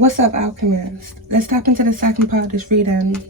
What's up, alchemist? Let's tap into the second part of this reading.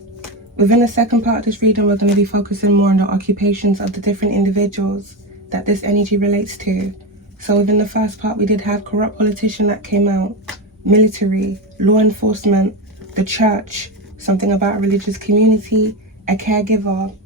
Within the second part of this reading, we're going to be focusing more on the occupations of the different individuals that this energy relates to. So within the first part, we did have corrupt politician that came out, military, law enforcement, the church, something about a religious community, a caregiver,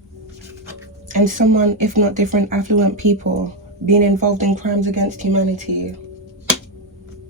and someone, if not different, affluent people being involved in crimes against humanity.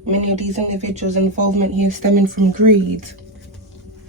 Many of these individuals' involvement here stemming from greed.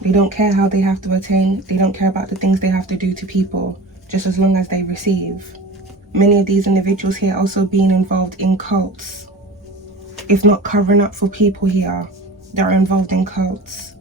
They don't care how they have to attain. They don't care about the things they have to do to people, just as long as they receive. Many of these individuals here also being involved in cults. If not covering up for people here that are involved in cults.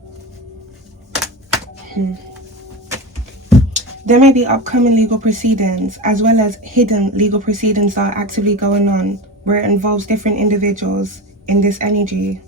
There may be upcoming legal proceedings, as well as hidden legal proceedings that are actively going on, where it involves different individuals in this energy.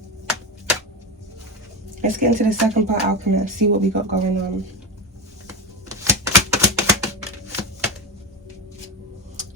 Let's get into the second part, alchemist, see what we got going on.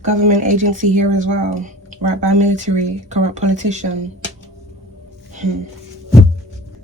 Government agency here as well, right by military, corrupt politician.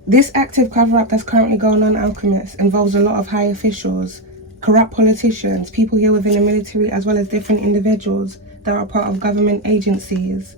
This active cover-up that's currently going on, alchemist, involves a lot of high officials, corrupt politicians, people here within the military, as well as different individuals that are part of government agencies.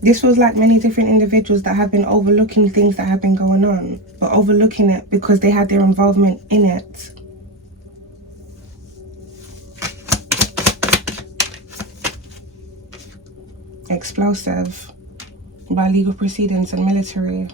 This feels like many different individuals that have been overlooking things that have been going on, but overlooking it because they had their involvement in it. Explosive by legal proceedings and military.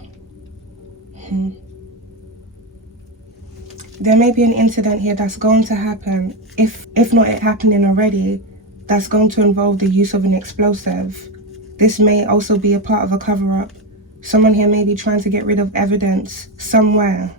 There may be an incident here that's going to happen, if not it happening already, that's going to involve the use of an explosive. This may also be a part of a cover-up. Someone here may be trying to get rid of evidence somewhere.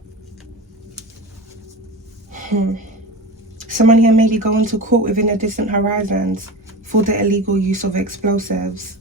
Someone here may be going to court within the distant horizons for the illegal use of explosives.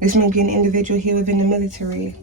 This may be an individual here within the military.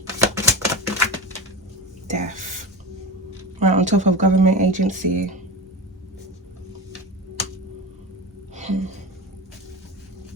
Death. Right on top of government agency.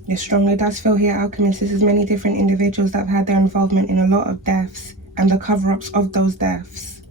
The stronger does feel here, alchemist. This is many different individuals that have had their involvement in a lot of deaths and the cover-ups of those deaths.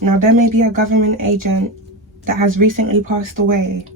Now, there may be a government agent that has recently passed away.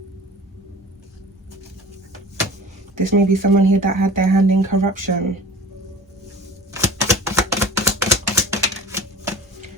This may be someone here that had their hand in corruption.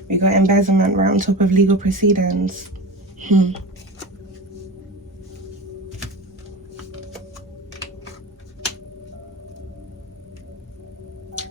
We got embezzlement right on top of legal proceedings.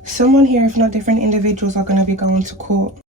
Someone here, if not different individuals, are going to be going to court.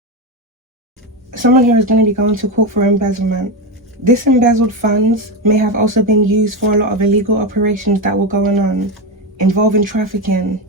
Someone here is going to be going to court for embezzlement. This embezzled funds may have also been used for a lot of illegal operations that were going on, involving trafficking.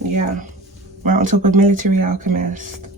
Yeah, right on top of military, alchemist.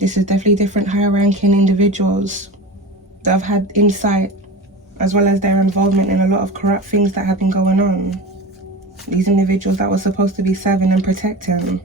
This is definitely different higher ranking individuals that have had insight, as well as their involvement in a lot of corrupt things that have been going on. These individuals that were supposed to be serving and protecting.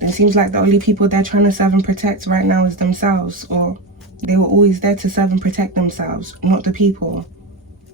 It seems like the only people they're trying to serve and protect right now is themselves, or they were always there to serve and protect themselves, not the people.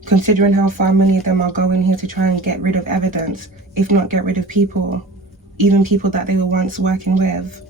Considering how far many of them are going here to try and get rid of evidence, if not get rid of people, even people that they were once working with.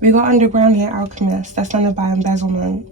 We got underground here, alchemist. That's done by embezzlement.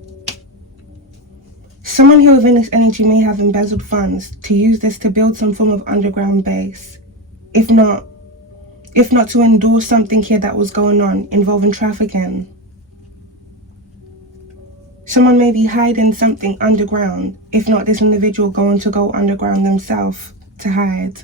Someone here within this energy may have embezzled funds to use this to build some form of underground base. If not to endorse something here that was going on involving trafficking. Someone may be hiding something underground. If not, this individual going to go underground themselves to hide.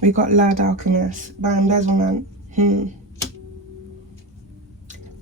We got Lad Alchemist by embezzlement.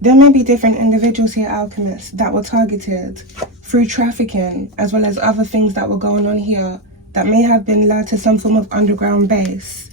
There may be different individuals here, alchemists, that were targeted through trafficking, as well as other things that were going on here that may have been led to some form of underground base,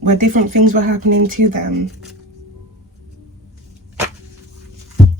where different things were happening to them.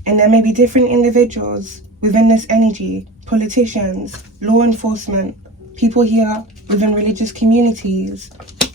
And there may be different individuals within this energy, politicians, law enforcement, people here within religious communities,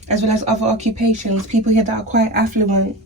as well as other occupations, people here that are quite affluent,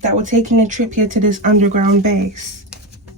that were taking a trip here to this underground base,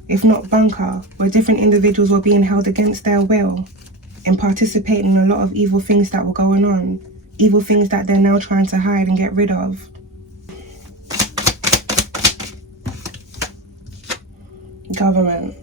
if not bunker, where different individuals were being held against their will and participating in a lot of evil things that were going on, evil things that they're now trying to hide and get rid of. Government.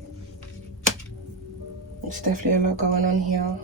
There's definitely a lot going on here.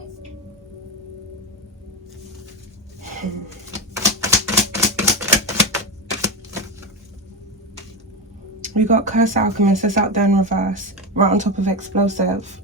We got Curse Alchemist that's out there in reverse, right on top of Explosive.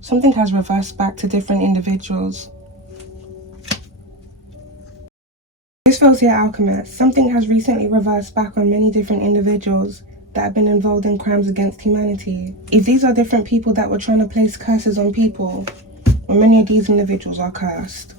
Something has reversed back to different individuals. This feels here, Alchemist. Something has recently reversed back on many different individuals that have been involved in crimes against humanity. If these are different people that were trying to place curses on people, well, many of these individuals are cursed.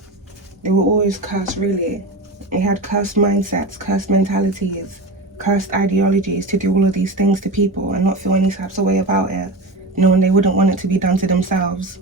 They were always cursed, really. They had cursed mindsets, cursed mentalities, cursed ideologies to do all of these things to people and not feel any types of way about it, knowing they wouldn't want it to be done to themselves.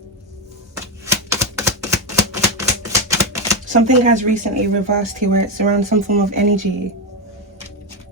Something has recently reversed here where it's around some form of energy.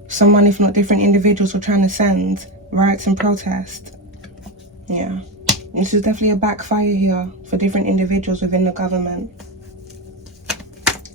Someone, if not different individuals, were trying to send riots and protest. Yeah, this is definitely a backfire here for different individuals within the government.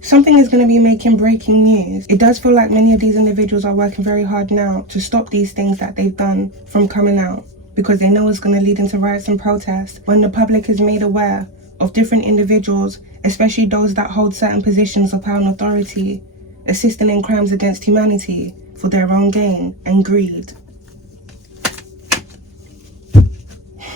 Something is going to be making breaking news. It does feel like many of these individuals are working very hard now to stop these things that they've done from coming out, because they know it's going to lead into riots and protests when the public is made aware of different individuals, especially those that hold certain positions of power and authority, assisting in crimes against humanity for their own gain and greed.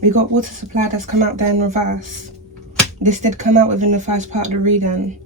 We got water supply that's come out there in reverse. This did come out within the first part of the reading.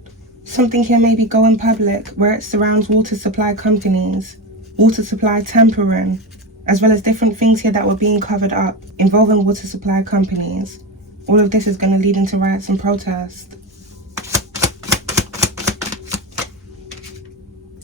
Something here may be going public where it surrounds water supply companies, water supply tampering, as well as different things here that were being covered up involving water supply companies. All of this is going to lead into riots and protest.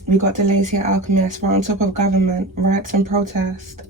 We got delays here, Alchemist, right on top of government, riots and protest.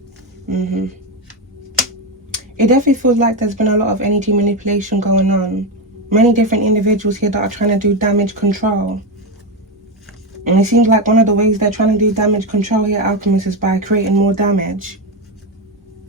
It definitely feels like there's been a lot of energy manipulation going on. Many different individuals here that are trying to do damage control. And it seems like one of the ways they're trying to do damage control here, Alchemist, is by creating more damage,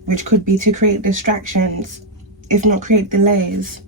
which could be to create distractions, if not create delays.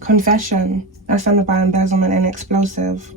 Confession, that's under by Embezzlement and Explosive.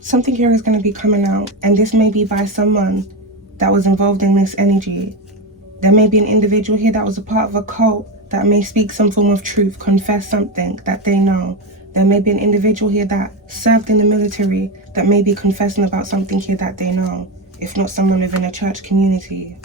Something here is going to be coming out, and this may be by someone that was involved in this energy. There may be an individual here that was a part of a cult that may speak some form of truth, confess something that they know. There may be an individual here that served in the military that may be confessing about something here that they know, if not someone within a church community.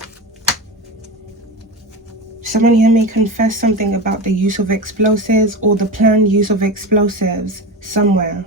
Someone here may confess something about the use of explosives or the planned use of explosives somewhere.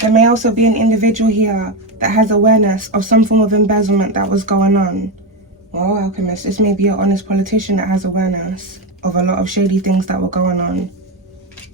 There may also be an individual here that has awareness of some form of embezzlement that was going on. Well, Alchemist, this may be an honest politician that has awareness of a lot of shady things that were going on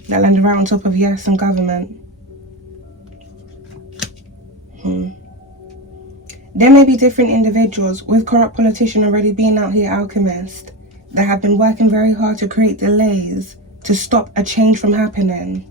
that landed right on top of yes and government. There may be different individuals with corrupt politician already being out here, Alchemist, that have been working very hard to create delays to stop a change from happening.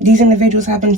These individuals have been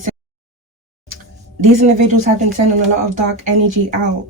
sending a lot of dark energy out.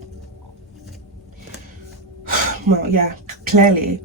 Well, yeah, clearly.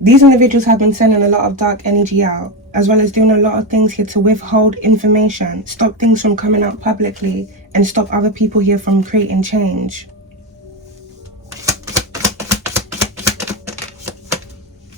These individuals have been sending a lot of dark energy out, as well as doing a lot of things here to withhold information, stop things from coming out publicly, and stop other people here from creating change.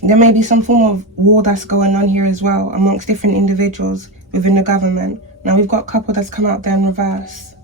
There may be some form of war that's going on here as well amongst different individuals within the government. Now we've got a couple that's come out there in reverse.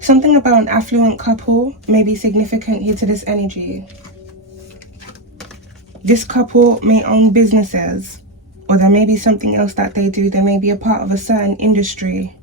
Something about an affluent couple may be significant here to this energy. This couple may own businesses, or there may be something else that they do. They may be a part of a certain industry.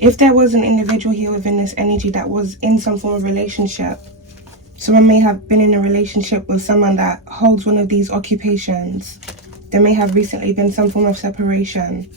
If there was an individual here within this energy that was in some form of relationship, someone may have been in a relationship with someone that holds one of these occupations. There may have recently been some form of separation.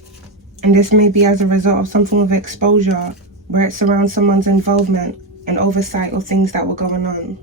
And this may be as a result of some form of exposure where it surrounds someone's involvement and oversight of things that were going on.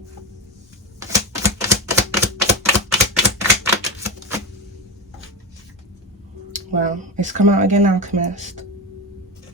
Well, it's come out again, Alchemist.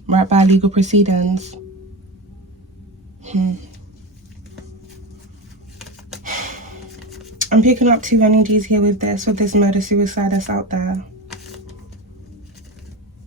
Right by legal proceedings. I'm picking up two energies here with this murder-suicide that's out there.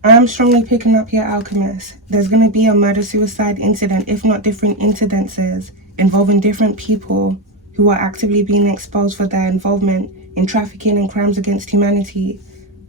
I'm strongly picking up here, Alchemist. There's going to be a murder-suicide incident, if not different incidences, involving different people who are actively being exposed for their involvement in trafficking and crimes against humanity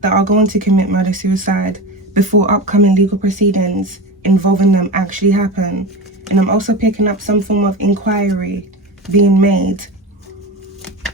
that are going to commit murder-suicide before upcoming legal proceedings involving them actually happen. And I'm also picking up some form of inquiry being made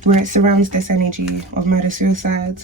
where it surrounds this energy of murder-suicide.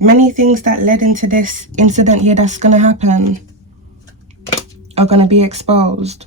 Many things that led into this incident here that's going to happen are going to be exposed.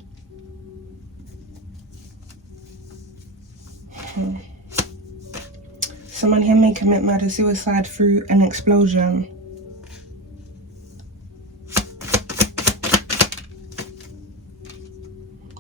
Someone here may commit murder-suicide through an explosion.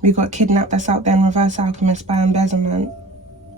We got kidnapped that's out there in reverse, Alchemist, by embezzlement.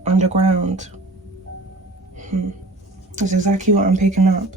Underground. That's exactly what I'm picking up.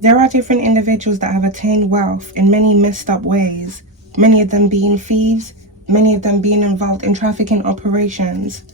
There are different individuals that have attained wealth in many messed up ways. Many of them being thieves, many of them being involved in trafficking operations.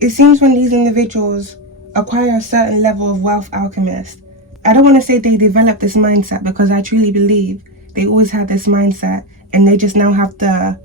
It seems when these individuals acquire a certain level of wealth, Alchemist, I don't want to say they develop this mindset, because I truly believe they always had this mindset and they just now have the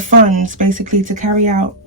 funds basically to carry out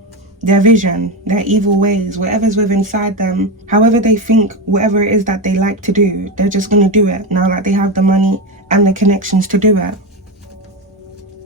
their vision, their evil ways, whatever's within inside them, however they think, whatever it is that they like to do, they're just going to do it now that they have the money and the connections to do it.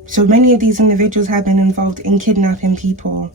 So many of these individuals have been involved in kidnapping people,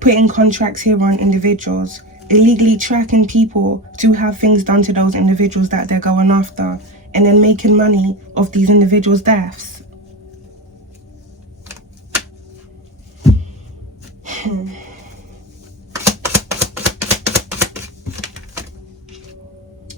putting contracts here on individuals, illegally tracking people to have things done to those individuals that they're going after, and then making money off these individuals' deaths.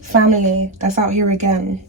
Family that's out here again.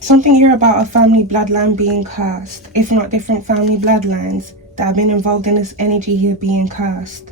Something here about a family bloodline being cursed, if not different family bloodlines that have been involved in this energy here being cursed.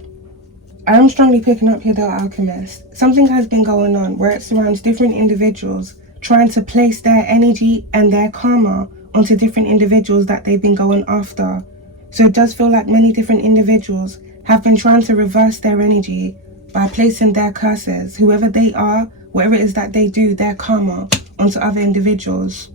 I am strongly picking up here, though, Alchemist. Something has been going on where it surrounds different individuals trying to place their energy and their karma onto different individuals that they've been going after. So it does feel like many different individuals have been trying to reverse their energy by placing their curses, whoever they are, whatever it is that they do, their karma, onto other individuals.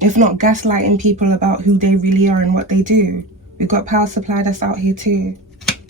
If not gaslighting people about who they really are and what they do. We've got power supply that's out here too.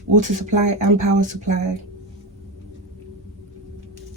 Water supply and power supply.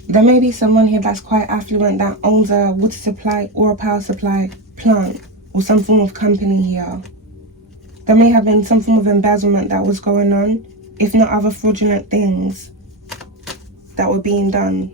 There may be someone here that's quite affluent that owns a water supply or a power supply plant or some form of company here. There may have been some form of embezzlement that was going on, if not other fraudulent things that were being done,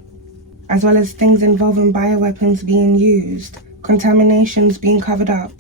as well as things involving bioweapons being used, contaminations being covered up,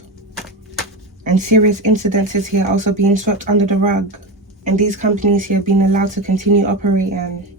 and serious incidences here also being swept under the rug, and these companies here being allowed to continue operating.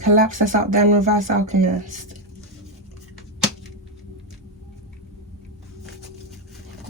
Collapse that's out there in reverse, Alchemist.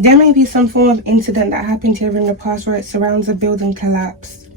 There may be some form of incident that happened here in the past where it surrounds a building collapse.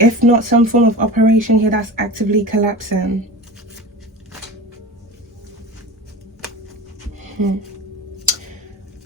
If not some form of operation here that's actively collapsing.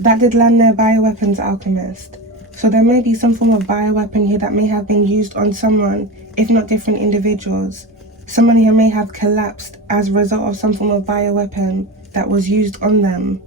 That did land their bioweapons, Alchemist. So there may be some form of bioweapon here that may have been used on someone, if not different individuals. Someone here may have collapsed as a result of some form of bioweapon that was used on them.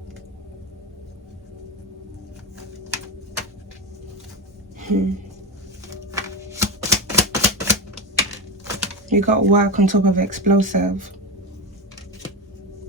You got work on top of explosive.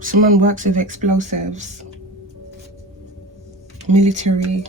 Someone works with explosives. military.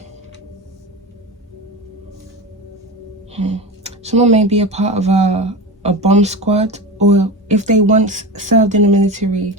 Someone may be a part of a bomb squad, or if they once served in the military,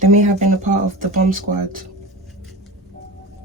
they may have been a part of the bomb squad.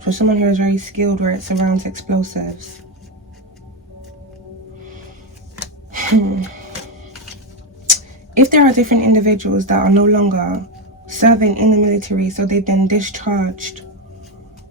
So someone here is very skilled where it surrounds explosives. If there are different individuals that are no longer serving in the military, so they've been discharged,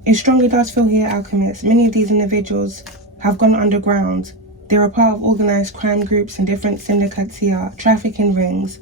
it strongly does feel here, alchemists, many of these individuals have gone underground. They're a part of organized crime groups and different syndicates here, trafficking rings,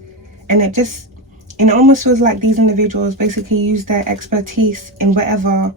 and it almost feels like these individuals basically use their expertise in whatever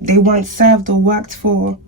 they once served or worked for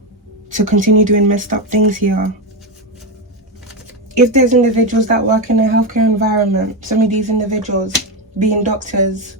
to continue doing messed up things here. If there's individuals that work in a healthcare environment, some of these individuals being doctors,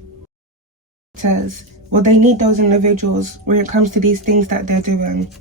well, they need those individuals when it comes to these things that they're doing.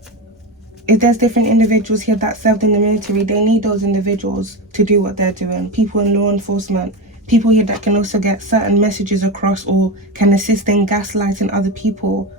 If there's different individuals here that served in the military, they need those individuals to do what they're doing. People in law enforcement, people here that can also get certain messages across or can assist in gaslighting other people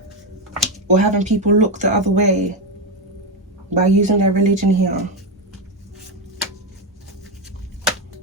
or having people look the other way by using their religion here.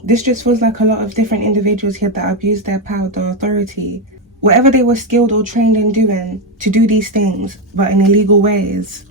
This just feels like a lot of different individuals here that abuse their power, their authority, whatever they were skilled or trained in doing to do these things, but in illegal ways.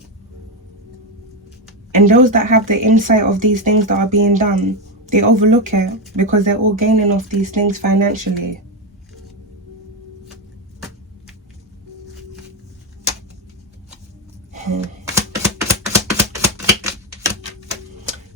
And those that have the insight of these things that are being done, they overlook it because they're all gaining off these things financially.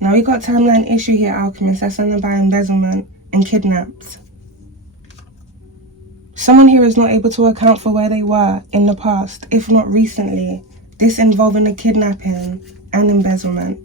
Now we got timeline issue here, alchemists, that's under by embezzlement and kidnaps. Someone here is not able to account for where they were in the past, if not recently. This involving a kidnapping and embezzlement.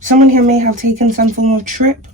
Someone here may have taken some form of trip,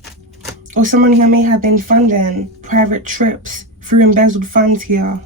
or someone here may have been funding private trips through embezzled funds here.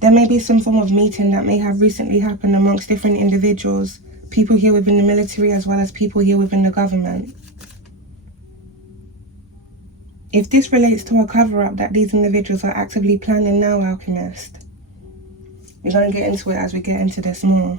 There may be some form of meeting that may have recently happened amongst different individuals, people here within the military as well as people here within the government. If this relates to a cover-up that these individuals are actively planning now, alchemist, we're going to get into it as we get into this more.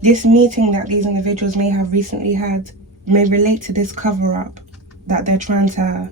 This meeting that these individuals may have recently had may relate to this cover-up that they're trying to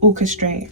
orchestrate.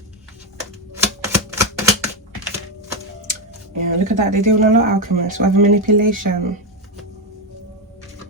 Yeah, look at that. They're doing a lot, alchemists. Whatever manipulation.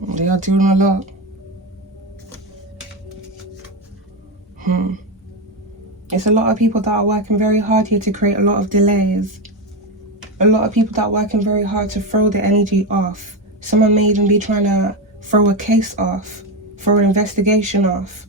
They are doing a lot. It's a lot of people that are working very hard here to create a lot of delays. A lot of people that are working very hard to throw the energy off. Someone may even be trying to throw a case off, throw an investigation off,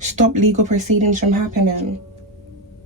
stop legal proceedings from happening,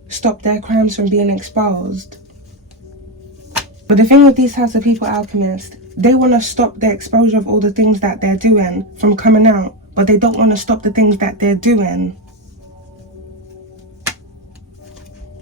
stop their crimes from being exposed. But the thing with these types of people, alchemists, they want to stop the exposure of all the things that they're doing from coming out, but they don't want to stop the things that they're doing.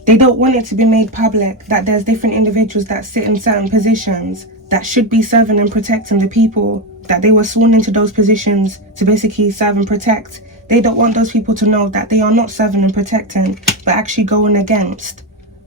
They don't want it to be made public that there's different individuals that sit in certain positions that should be serving and protecting the people that they were sworn into those positions to basically serve and protect. They don't want those people to know that they are not serving and protecting, but actually going against,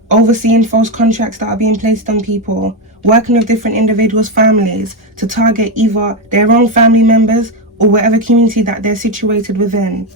overseeing false contracts that are being placed on people, working with different individuals' families to target either their own family members or whatever community that they're situated within.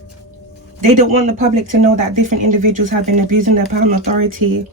They don't want the public to know that different individuals have been abusing their power and authority.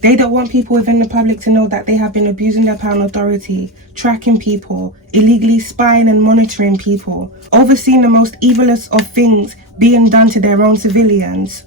They don't want people within the public to know that they have been abusing their power and authority, tracking people, illegally spying and monitoring people, overseeing the most evilest of things being done to their own civilians.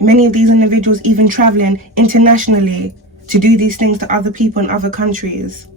Many of these individuals even traveling internationally to do these things to other people in other countries.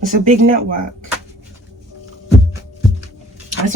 It's a big network. That's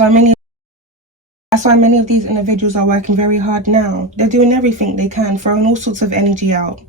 why many of these individuals are working very hard now. They're doing everything they can, throwing all sorts of energy out.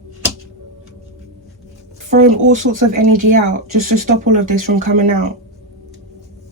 Just to stop all of this from coming out.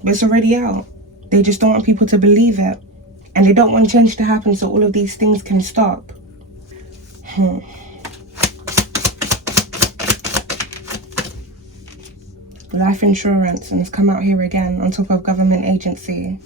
But it's already out. They just don't want people to believe it. And they don't want change to happen so all of these things can stop. Life insurance, and it's come out here again on top of government agency.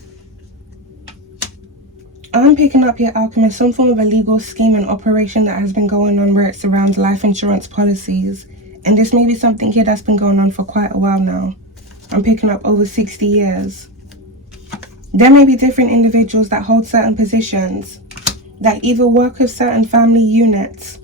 I'm picking up here, Alchemist, some form of illegal scheme and operation that has been going on where it surrounds life insurance policies. And this may be something here that's been going on for quite a while now. I'm picking up over 60 years. There may be different individuals that hold certain positions, that either work with certain family units,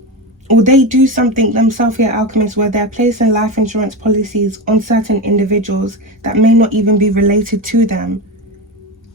or they do something themselves here, Alchemist, where they're placing life insurance policies on certain individuals that may not even be related to them.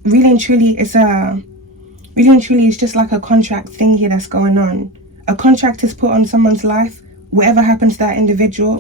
Really and truly, it's just like a contract thing here that's going on. A contract is put on someone's life. Whatever happens to that individual,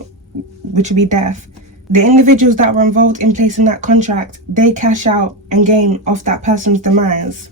which would be death, the individuals that were involved in placing that contract, they cash out and gain off that person's demise.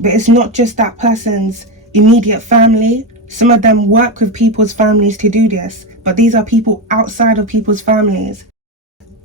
But it's not just that person's immediate family. Some of them work with people's families to do this, but these are people outside of people's families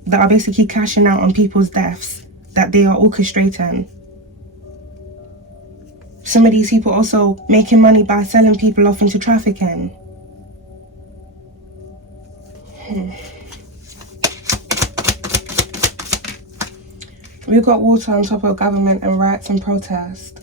that are basically cashing out on people's deaths that they are orchestrating. Some of these people also making money by selling people off into trafficking. We've got water on top of government and riots and protest.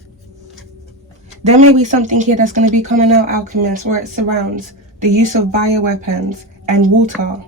There may be something here that's going to be coming out, Alchemist, where it surrounds the use of bioweapons and water.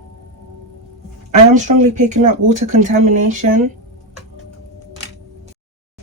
I am strongly picking up water contamination.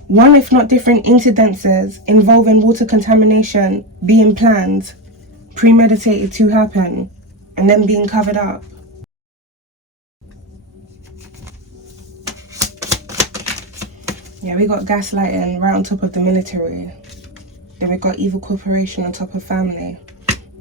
One, if not different incidences involving water contamination being planned, premeditated to happen, and then being covered up. Yeah, we got gaslighting right on top of the military. Then we got evil corporation on top of family.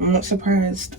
I'm not surprised.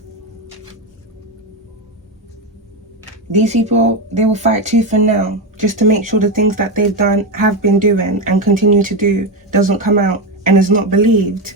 These people, they will fight tooth and nail just to make sure the things that they've done, have been doing, and continue to do doesn't come out and is not believed.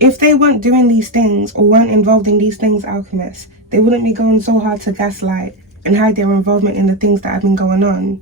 If they weren't doing these things or weren't involved in these things, Alchemists, they wouldn't be going so hard to gaslight and hide their involvement in the things that have been going on.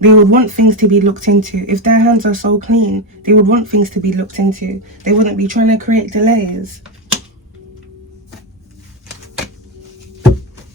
They would want things to be looked into. If their hands are so clean, they would want things to be looked into. They wouldn't be trying to create delays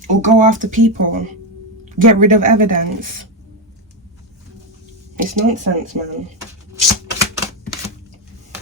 or go after people, get rid of evidence. It's nonsense, man.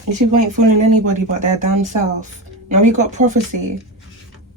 These people ain't fooling anybody but their damn self. Now we got prophecy.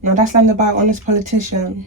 Now that's landed by an honest politician.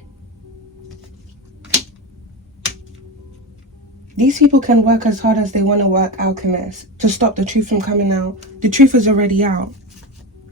These people can work as hard as they want to work, Alchemists, to stop the truth from coming out. The truth is already out.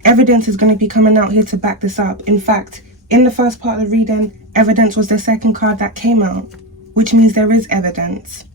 Evidence is going to be coming out here to back this up. In fact, in the first part of the reading, evidence was the second card that came out, which means there is evidence.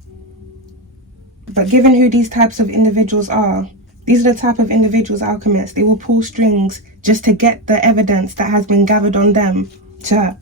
But given who these types of individuals are, these are the type of individuals, Alchemists, they will pull strings just to get the evidence that has been gathered on them to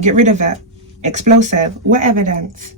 get rid of it. Explosive. What evidence?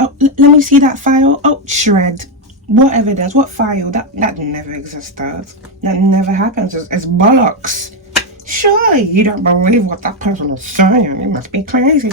Oh, let me see that file. Oh, shred. What evidence? What file? That never existed. That never happens. It's bollocks. Surely you don't believe what that person is saying. You must be crazy.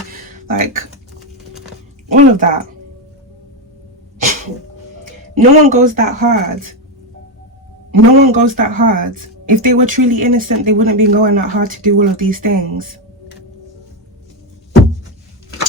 Like, all of that. No one goes that hard. No one goes that hard. If they were truly innocent, they wouldn't be going that hard to do all of these things.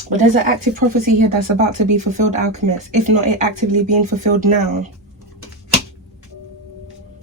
But there's an active prophecy here that's about to be fulfilled, Alchemist, if not it actively being fulfilled now.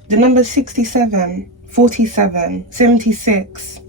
The numbers 67, 47, 76,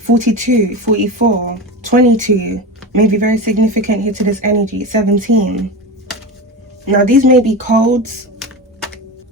42, 44, 22 may be very significant here to this energy. 17. Now these may be codes,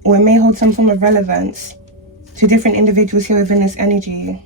or it may hold some form of relevance to different individuals here within this energy.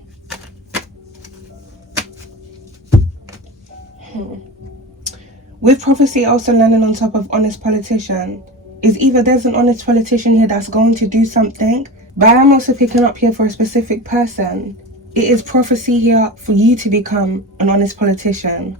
With prophecy also landing on top of honest politician, is either there's an honest politician here that's going to do something, but I'm also picking up here for a specific person. It is prophecy here for you to become an honest politician.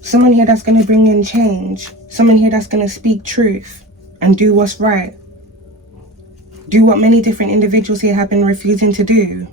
Someone here that's going to bring in change. Someone here that's going to speak truth and do what's right. Do what many different individuals here have been refusing to do.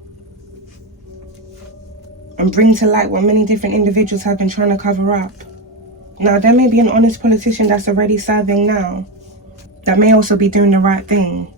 And bring to light what many different individuals have been trying to cover up. Now, there may be an honest politician that's already serving now, that may also be doing the right thing.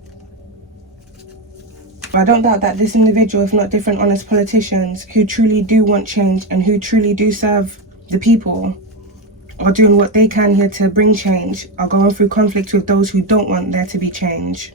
But I don't doubt that this individual, if not different honest politicians, who truly do want change and who truly do serve the people, are doing what they can here to bring change, are going through conflict with those who don't want there to be change.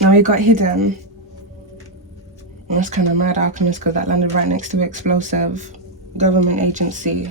Now we got hidden. That's kind of mad, Alchemist, because that landed right next to explosive. Government agency.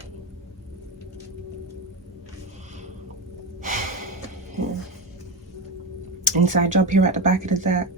Inside job here at the back of the deck.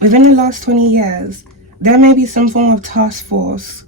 Within the last 20 years, there may be some form of task force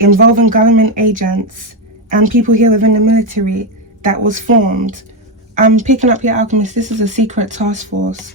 involving government agents and people here within the military that was formed. I'm picking up here, Alchemist, this is a secret task force.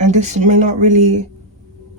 And this may not really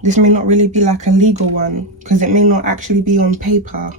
be like a legal one, because it may not actually be on paper.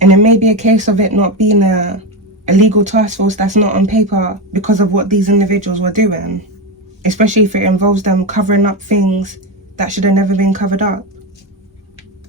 And it may be a case of it not being a legal task force that's not on paper because of what these individuals were doing. Especially if it involves them covering up things that should have never been covered up.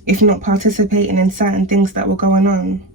If not participating in certain things that were going on.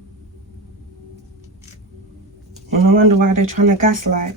Well, no wonder why they're trying to gaslight.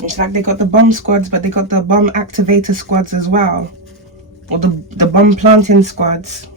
It's like they got the bomb squads, but they got the bomb activator squads as well. Or the bomb planting squads.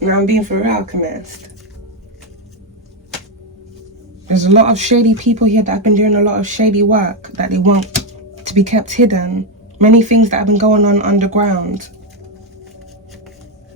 Now I'm being for real, Alchemist. There's a lot of shady people here that have been doing a lot of shady work that they want to be kept hidden. Many things that have been going on underground.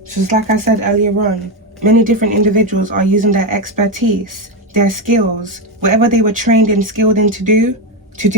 Just like I said earlier on, many different individuals are using their expertise, their skills, whatever they were trained and skilled in to do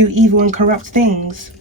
evil and corrupt things.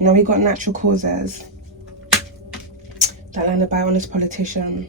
Now we got natural causes. That landed by honest politician.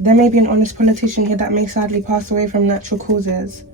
There may be an honest politician here that may sadly pass away from natural causes.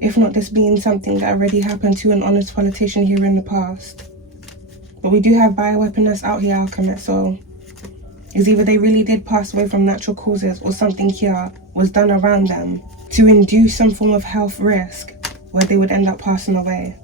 If not this being something that already happened to an honest politician here in the past. But we do have bioweapons out here, Alchemist, so it's either they really did pass away from natural causes or something here was done around them to induce some form of health risk where they would end up passing away.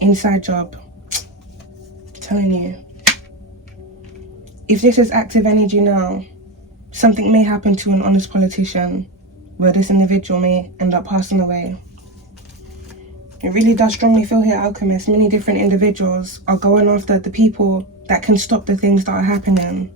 Inside job. I'm telling you. If this is active energy now, something may happen to an honest politician where this individual may end up passing away. It really does strongly feel here, Alchemist, many different individuals are going after the people that can stop the things that are happening.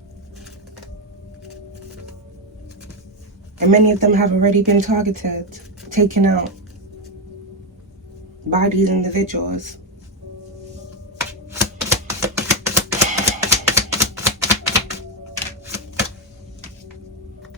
And many of them have already been targeted, taken out by these individuals.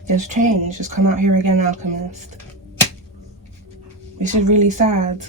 There's change has come out here again, Alchemist. This is really sad.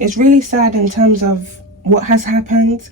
It's really sad in terms of what has happened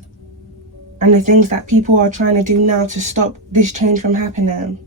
and the things that people are trying to do now to stop this change from happening.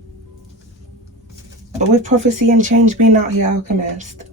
But with prophecy and change being out here, Alchemist,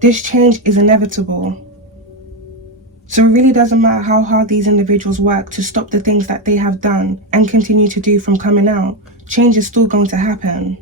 this change is inevitable. So it really doesn't matter how hard these individuals work to stop the things that they have done and continue to do from coming out. Change is still going to happen.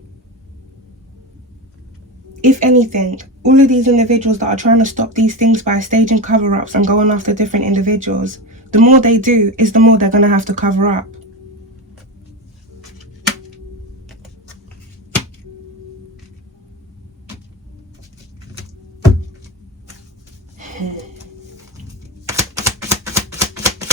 If anything, all of these individuals that are trying to stop these things by staging cover-ups and going after different individuals, the more they do is the more they're going to have to cover up.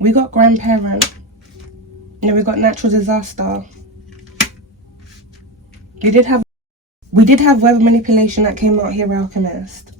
We got grandparent. We got natural disaster. We did have weather manipulation that came out here, Alchemist.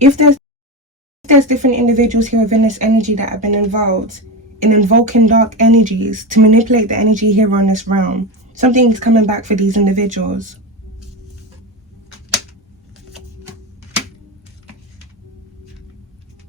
If there's different individuals here within this energy that have been involved in invoking dark energies to manipulate the energy here on this realm, something is coming back for these individuals.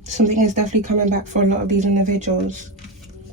Something is definitely coming back for a lot of these individuals.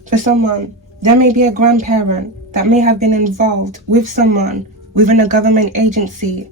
For someone, there may be a grandparent that may have been involved with someone within a government agency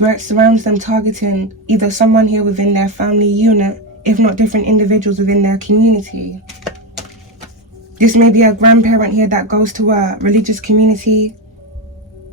where it surrounds them targeting either someone here within their family unit, if not different individuals within their community. This may be a grandparent here that goes to a religious community,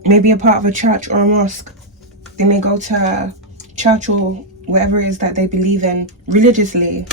maybe a part of a church or a mosque. They may go to a church or whatever it is that they believe in religiously.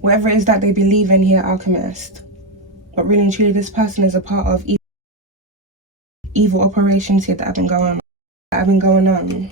Whatever it is that they believe in here, alchemist. But really and truly, this person is a part of evil operations here that have been going on.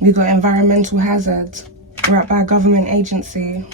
We got environmental hazards brought by a government agency.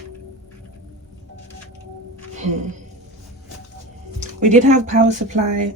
We did have power supply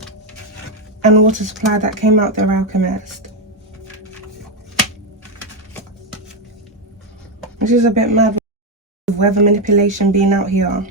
and water supply that came out there, alchemist. Which is a bit mad with weather manipulation being out here.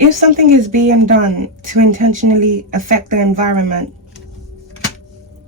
If something is being done to intentionally affect the environment,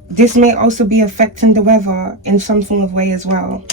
this may also be affecting the weather in some form of way as well.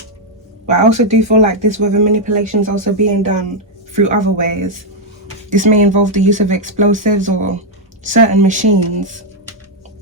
But I also do feel like this weather manipulation is also being done through other ways. This may involve the use of explosives or certain machines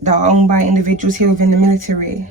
that are owned by individuals here within the military.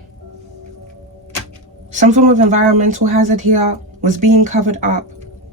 Some form of environmental hazard here was being covered up.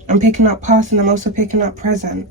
I'm picking up past and I'm also picking up present.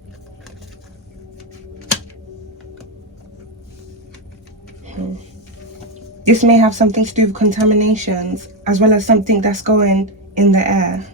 This may have something to do with contaminations, as well as something that's going in the air.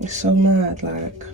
It's so mad, like.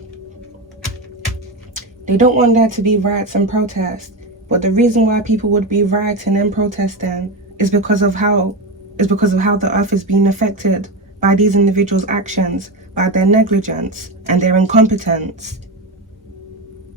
They don't want there to be riots and protests, but the reason why people would be rioting and protesting is because of how the earth is being affected by these individuals' actions, by their negligence and their incompetence.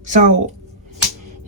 So,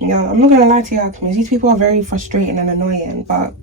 I'm not gonna lie to you, alchemists. These people are very frustrating and annoying, but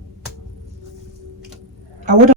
I wouldn't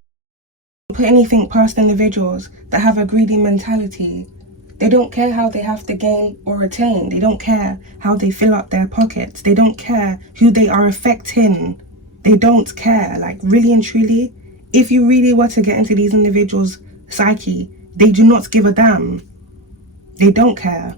put anything past individuals that have a greedy mentality. They don't care how they have to gain or attain. They don't care how they fill up their pockets. They don't care who they are affecting. They don't care. Like, really and truly, if you really were to get into these individuals' psyche, they do not give a damn. They don't care.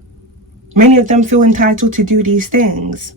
Many of them feel entitled to do these things.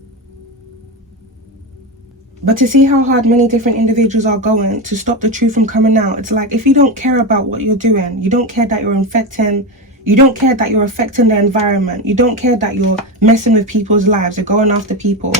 But to see how hard many different individuals are going to stop the truth from coming out, it's like, if you don't care about what you're doing, you don't care that you're infecting, you don't care that you're affecting the environment, you don't care that you're messing with people's lives, you're going after people,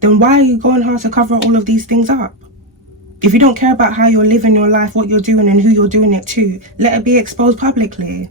then why are you going hard to cover all of these things up? If you don't care about how you're living your life, what you're doing and who you're doing it to, let it be exposed publicly.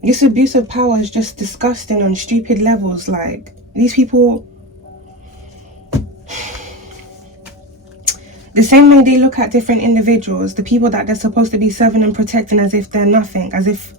This abuse of power is just disgusting on stupid levels. Like, these people, the same way they look at different individuals, the people that they're supposed to be serving and protecting, as if they're nothing, as if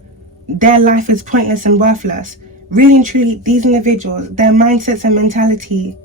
their life is pointless and worthless. Really and truly, these individuals, their mindsets and mentality,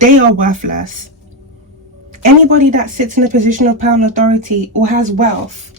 they are worthless. Anybody that sits in a position of power and authority or has wealth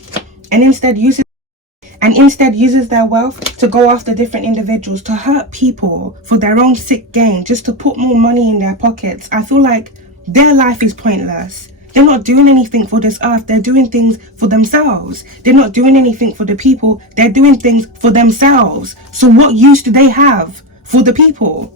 and instead uses their wealth to go after different individuals, to hurt people for their own sick gain, just to put more money in their pockets, I feel like their life is pointless. They're not doing anything for this earth. They're doing things for themselves. They're not doing anything for the people. They're doing things for themselves. So what use do they have for the people?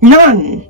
None.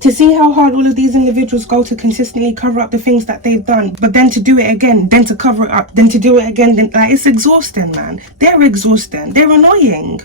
To see how hard all of these individuals go to consistently cover up the things that they've done, but then to do it again, then to cover it up, then to do it again, then, like, it's exhausting, man. They're exhausting. They're annoying.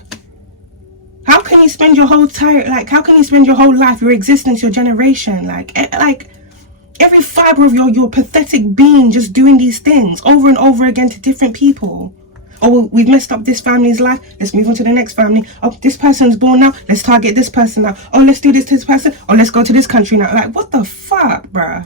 How can you spend your whole how can you spend your whole life, your existence, your generation, like every fiber of your pathetic being just doing these things over and over again to different people? Oh, we've messed up this family's life, let's move on to the next family. Oh, this person's born now, let's target this person now. Oh, let's do this to this person. Oh, let's go to this country now. Like, what the fuck, bruh?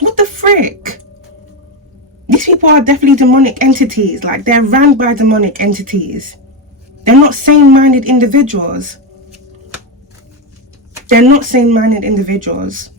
What the frick? These people are definitely demonic entities. Like, they're ran by demonic entities. They're not sane-minded individuals. They're not sane-minded individuals.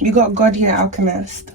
We got God here, Alchemist.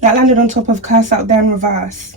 That landed on top of curse out there in reverse.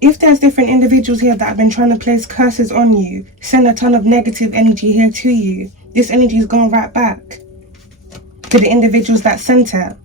If there's different individuals here that have been trying to place curses on you, send a ton of negative energy here to you, this energy is going right back to the individuals that sent it.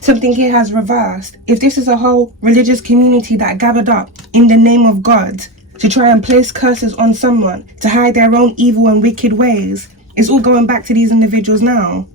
Something here has reversed. If this is a whole religious community that gathered up in the name of God to try and place curses on someone, to hide their own evil and wicked ways, it's all going back to these individuals now.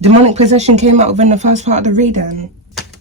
Demonic possession came out within the first part of the reading.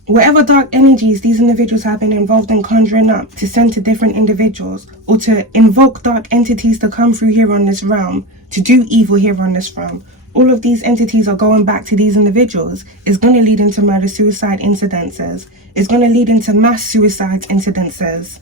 Whatever dark energies these individuals have been involved in conjuring up to send to different individuals, or to invoke dark entities to come through here on this realm, to do evil here on this realm, all of these entities are going back to these individuals. It's going to lead into murder-suicide incidences. It's going to lead into mass suicide incidences.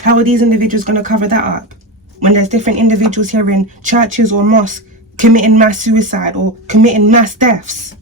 How are these individuals going to cover that up when there's different individuals here in churches or mosques committing mass suicide or committing mass deaths?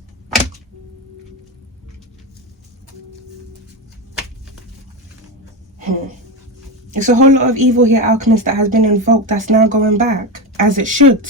It's a whole lot of evil here, Alchemist, that has been invoked that's now going back, as it should.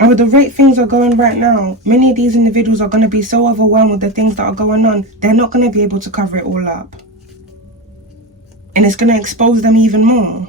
And with the rate things are going right now, many of these individuals are going to be so overwhelmed with the things that are going on, they're not going to be able to cover it all up. And it's going to expose them even more.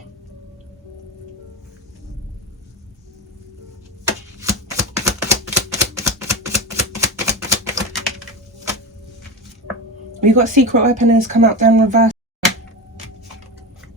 We got secret weapons come out there in reverse.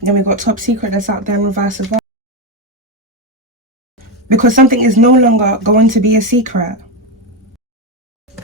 Then we got top secret that's out there in reverse as well. Because something is no longer going to be a secret.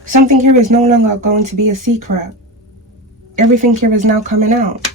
Something here is no longer going to be a secret. Everything here is now coming out.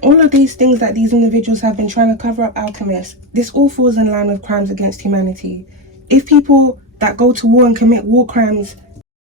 All of these things that these individuals have been trying to cover up, Alchemists, this all falls in line with crimes against humanity. If people that go to war and commit war crimes,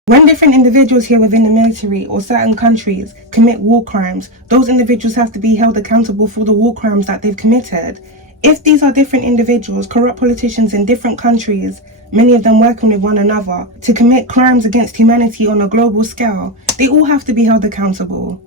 when different individuals here within the military or certain countries commit war crimes, those individuals have to be held accountable for the war crimes that they've committed. If these are different individuals, corrupt politicians in different countries, many of them working with one another, to commit crimes against humanity on a global scale, they all have to be held accountable.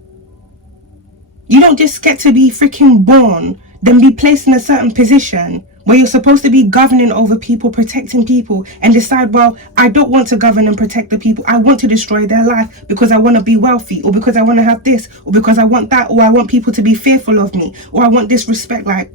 You don't just get to be freaking born, then be placed in a certain position where you're supposed to be governing over people, protecting people, and decide, well, I don't want to govern and protect the people. I want to destroy their life because I want to be wealthy, or because I want to have this, or because I want that, or I want people to be fearful of me, or I want this respect. Like,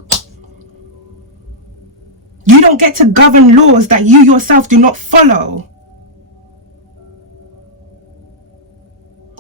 you don't get to govern laws that you yourself do not follow.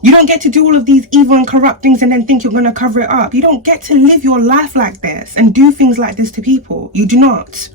You don't get to do all of these evil and corrupt things and then think you're going to cover it up. You don't get to live your life like this and do things like this to people. You do not.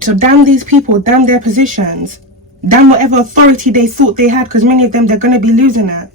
So damn these people, damn their positions, damn whatever authority they thought they had, because many of them, they're going to be losing it.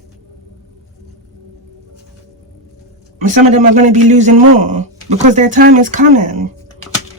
And some of them are going to be losing more because their time is coming.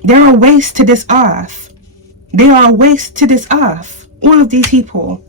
They're a waste to this earth. They are a waste to this earth. All of these people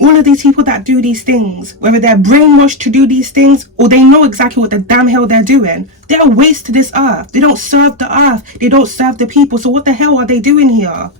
that do these things, whether they're brainwashed to do these things or they know exactly what the damn hell they're doing, they're a waste to this earth. They don't serve the earth. They don't serve the people. So what the hell are they doing here?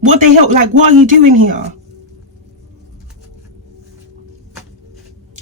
What the hell? Like, what are you doing here?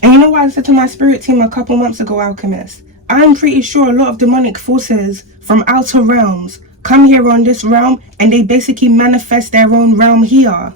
And you know what I said to my spirit team a couple months ago, Alchemist? I'm pretty sure a lot of demonic forces from outer realms come here on this realm and they basically manifest their own realm here.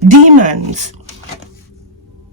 Demons.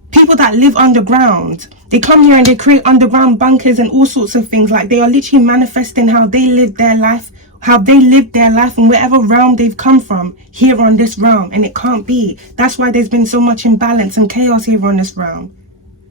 People that live underground. They come here and they create underground bunkers and all sorts of things. Like, they are literally manifesting how they live their life, in whatever realm they've come from here on this realm. And it can't be. That's why there's been so much imbalance and chaos here on this realm.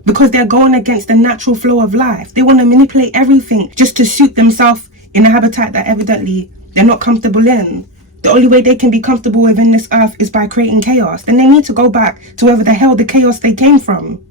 Because they're going against the natural flow of life. They want to manipulate everything just to suit themselves in a habitat that evidently they're not comfortable in. The only way they can be comfortable within this earth is by creating chaos. Then they need to go back to wherever the hell the chaos they came from.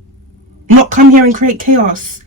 Not come here and create chaos.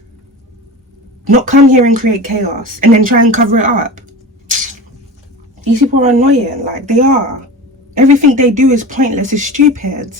Not come here and create chaos and then try and cover it up. These people are annoying, like they are. Everything they do is pointless, it's stupid.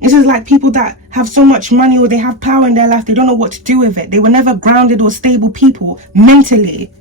This is like people that have so much money or they have power in their life, they don't know what to do with it. They were never grounded or stable people mentally.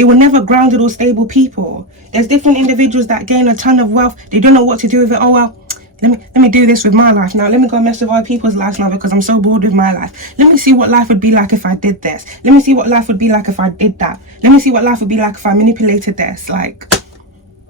They were never grounded or stable people. There's different individuals that gain a ton of wealth. They don't know what to do with it. Oh, well, let me do this with my life now. Let me go mess with other people's lives now because I'm so bored with my life. Let me see what life would be like if I did this. Let me see what life would be like if I did that. Let me see what life would be like if I manipulated this. Like,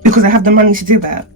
because I have the money to do it.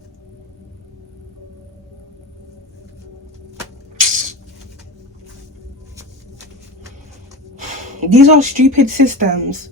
These are stupid systems.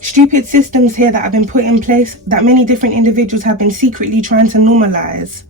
Stupid systems here that have been put in place that many different individuals have been secretly trying to normalize.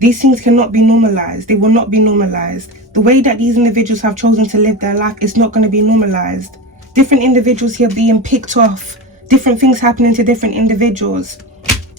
These things cannot be normalized. They will not be normalized. The way that these individuals have chosen to live their life is not going to be normalized. Different individuals here being picked off. Different things happening to different individuals.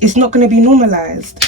It's not going to be normalized.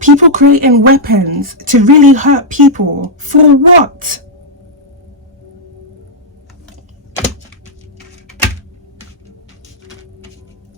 People creating weapons to really hurt people. For what?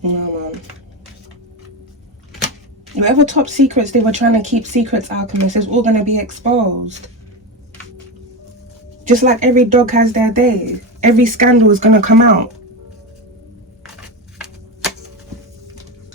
No, man. Whatever top secrets they were trying to keep secrets, Alchemist, is all going to be exposed. Just like every dog has their day. Every scandal is going to come out.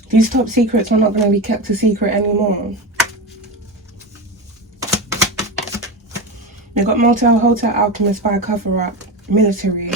These top secrets are not going to be kept a secret anymore. They got motel, hotel, alchemist, fire cover-up, military.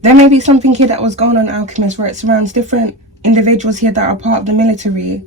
There may be something here that was going on, Alchemist, where it surrounds different individuals here that are part of the military.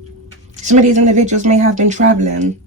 Some of these individuals may have been traveling.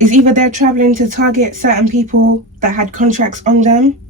It's either they're traveling to target certain people that had contracts on them,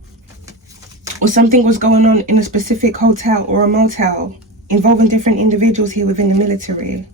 or something was going on in a specific hotel or a motel involving different individuals here within the military.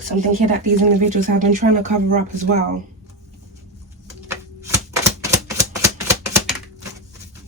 Something here that these individuals have been trying to cover up as well.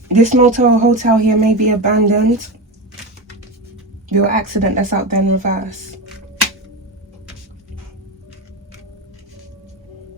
This motel or hotel here may be abandoned due to an accident that's out there in reverse.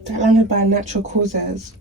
That landed by natural causes.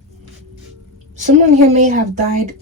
Someone here may have died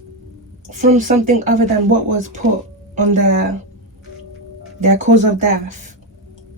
from something other than what was put on their cause of death.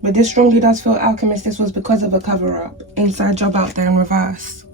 But this strongly does feel, Alchemist, this was because of a cover-up. Inside job out there in reverse.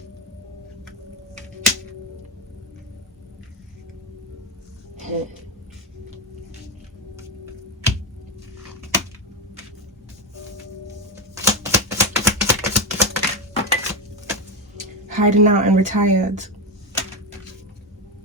Hiding out and retired.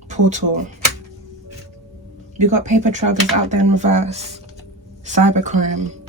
Portal. We got paper trails out there in reverse. Cybercrime.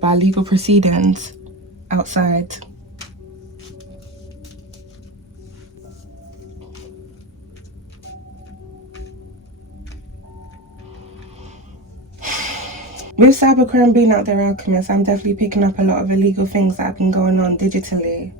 By legal proceedings outside. With cybercrime being out there, Alchemist, I'm definitely picking up a lot of illegal things that have been going on digitally.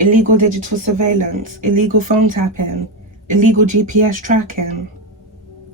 Illegal digital surveillance, illegal phone tapping, illegal GPS tracking.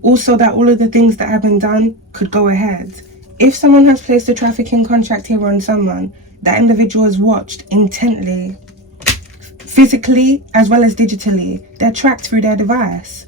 Also that all of the things that have been done could go ahead. If someone has placed a trafficking contract here on someone, that individual is watched intently, physically as well as digitally. They're tracked through their device.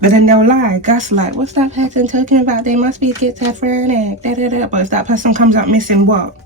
But then they'll lie, gaslight. What's that person talking about? They must be schizophrenic. Da, da, da. But if that person comes up missing, what?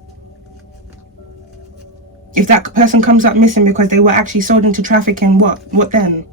If that person comes up missing because they were actually sold into trafficking, what? What then?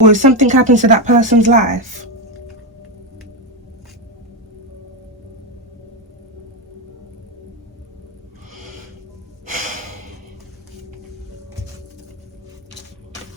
Or if something happens to that person's life.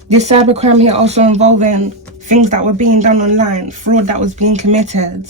This cybercrime here also involving things that were being done online, fraud that was being committed.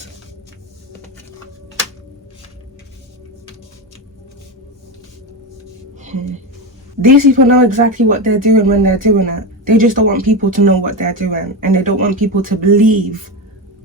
These people know exactly what they're doing when they're doing it. They just don't want people to know what they're doing, and they don't want people to believe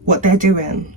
what they're doing.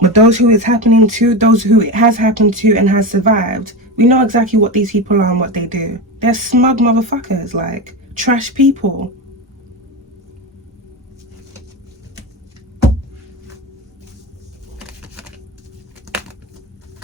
But those who it's happening to, those who it has happened to and has survived, we know exactly what these people are and what they do. They're smug motherfuckers, like trash people.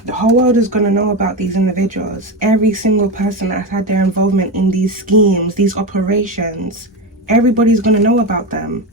The whole world is going to know about these individuals. Every single person that's had their involvement in these schemes, these operations, everybody's going to know about them.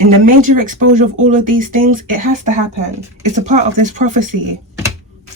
And the major exposure of all of these things, it has to happen. It's a part of this prophecy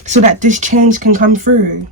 so that this change can come through.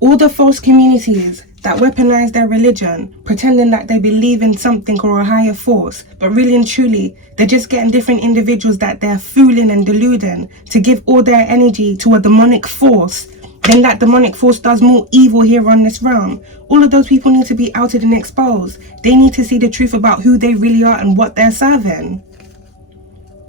All the false communities that weaponize their religion, pretending that they believe in something or a higher force, but really and truly, they're just getting different individuals that they're fooling and deluding to give all their energy to a demonic force. Then that demonic force does more evil here on this realm. All of those people need to be outed and exposed. They need to see the truth about who they really are and what they're serving.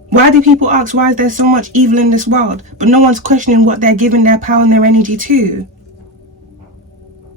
Why do people ask why is there so much evil in this world, but no one's questioning what they're giving their power and their energy to?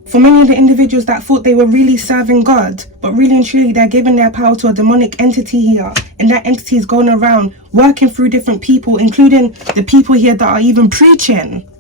For many of the individuals that thought they were really serving God, but really and truly they're giving their power to a demonic entity here, and that entity is going around working through different people, including the people here that are even preaching.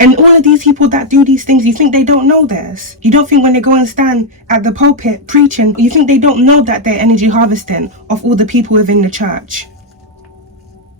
And all of these people that do these things, you think they don't know this? You don't think when they go and stand at the pulpit preaching, you think they don't know that they're energy harvesting of all the people within the church?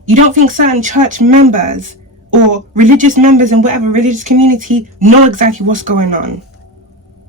You don't think certain church members or religious members in whatever religious community know exactly what's going on?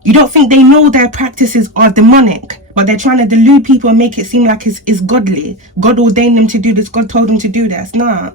You don't think they know their practices are demonic, but they're trying to delude people and make it seem like it's godly. God ordained them to do this, God told them to do this. Nah.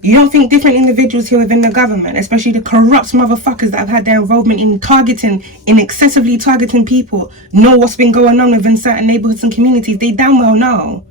You don't think different individuals here within the government, especially the corrupt motherfuckers that have had their involvement in excessively targeting people, know what's been going on within certain neighborhoods and communities? They damn well know.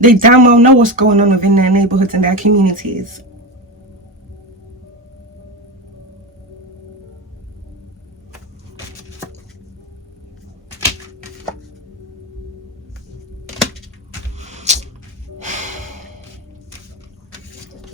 They damn well know what's going on within their neighborhoods and their communities.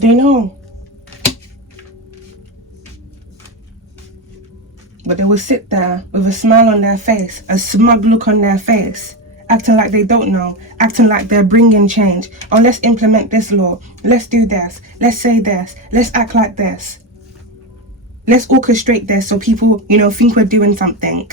They know. But they will sit there with a smile on their face, a smug look on their face, acting like they don't know, acting like they're bringing change. Oh, let's implement this law. Let's do this. Let's say this. Let's act like this. Let's orchestrate this so people, think we're doing something.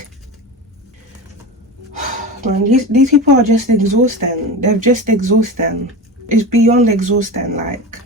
Man, these people are just exhausting. They're just exhausting. It's beyond exhausting, like.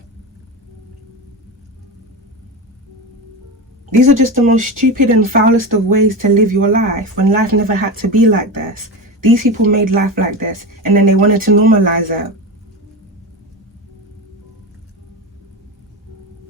These are just the most stupid and foulest of ways to live your life when life never had to be like this. These people made life like this and then they wanted to normalize it.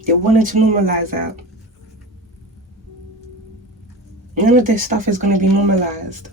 They wanted to normalize it. None of this stuff is going to be normalized.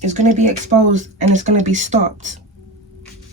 It's going to be exposed and it's going to be stopped.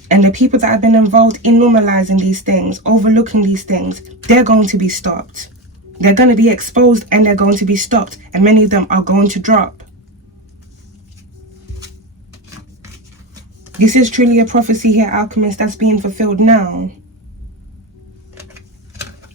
And the people that have been involved in normalizing these things, overlooking these things, they're going to be stopped. They're going to be exposed and they're going to be stopped. And many of them are going to drop. This is truly a prophecy here, Alchemist, that's being fulfilled now.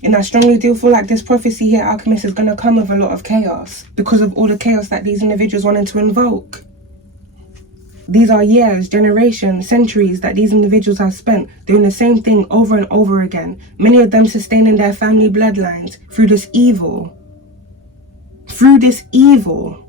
And I strongly do feel like this prophecy here, Alchemist, is going to come with a lot of chaos. Because of all the chaos that these individuals wanted to invoke. These are years, generations, centuries that these individuals have spent doing the same thing over and over again. Many of them sustaining their family bloodlines through this evil. Through this evil.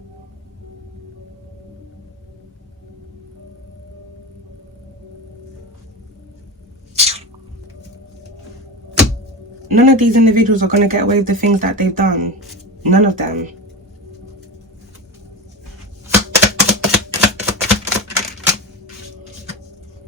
None of these individuals are going to get away with the things that they've done. None of them.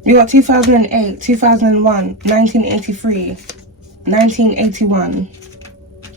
We got 2008, 2001, 1983, 1981,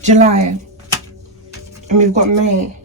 July, and we've got May,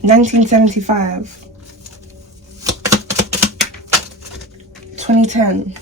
1975, 2010,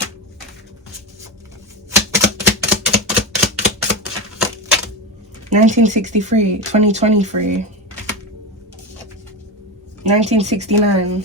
1963, 2023, 1969,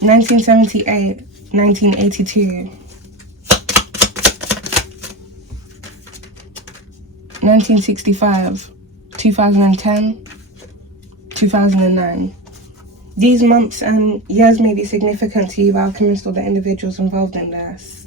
1978, 1982, 1965, 2010, 2009. These months and years may be significant to you, Alchemist, or the individuals involved in this.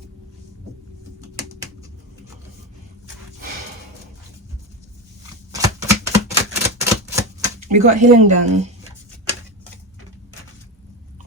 We got Hillingdon,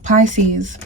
Pisces,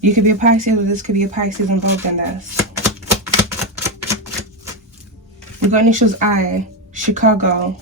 You could be a Pisces, or this could be a Pisces involved in this. We got initials I, Chicago,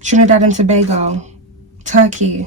Trinidad and Tobago, Turkey.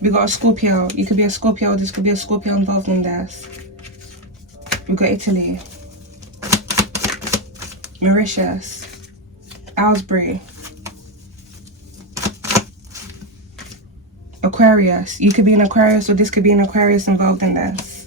We got a Scorpio. You could be a Scorpio, this could be a Scorpio involved in this. We got Italy, Mauritius, Aylesbury, Aquarius. You could be an Aquarius, or this could be an Aquarius involved in this.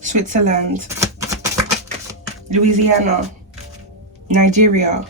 Switzerland, Louisiana, Nigeria,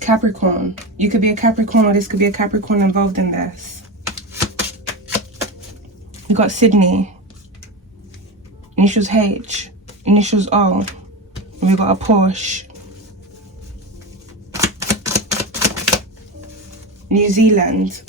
Capricorn. You could be a Capricorn, or this could be a Capricorn involved in this. We got Sydney, initials H, initials O, and we got a Porsche. New Zealand,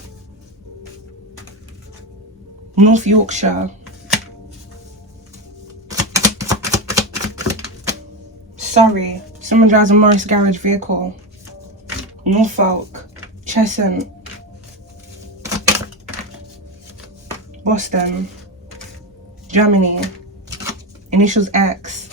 North Yorkshire, Surrey. Someone drives a Morris garage vehicle. Norfolk, Chesham, Boston, Germany, initials X,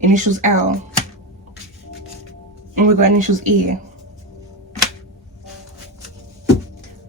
initials L, and we got initials E.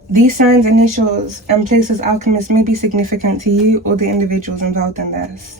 These signs, initials, and places alchemists may be significant to you or the individuals involved in this.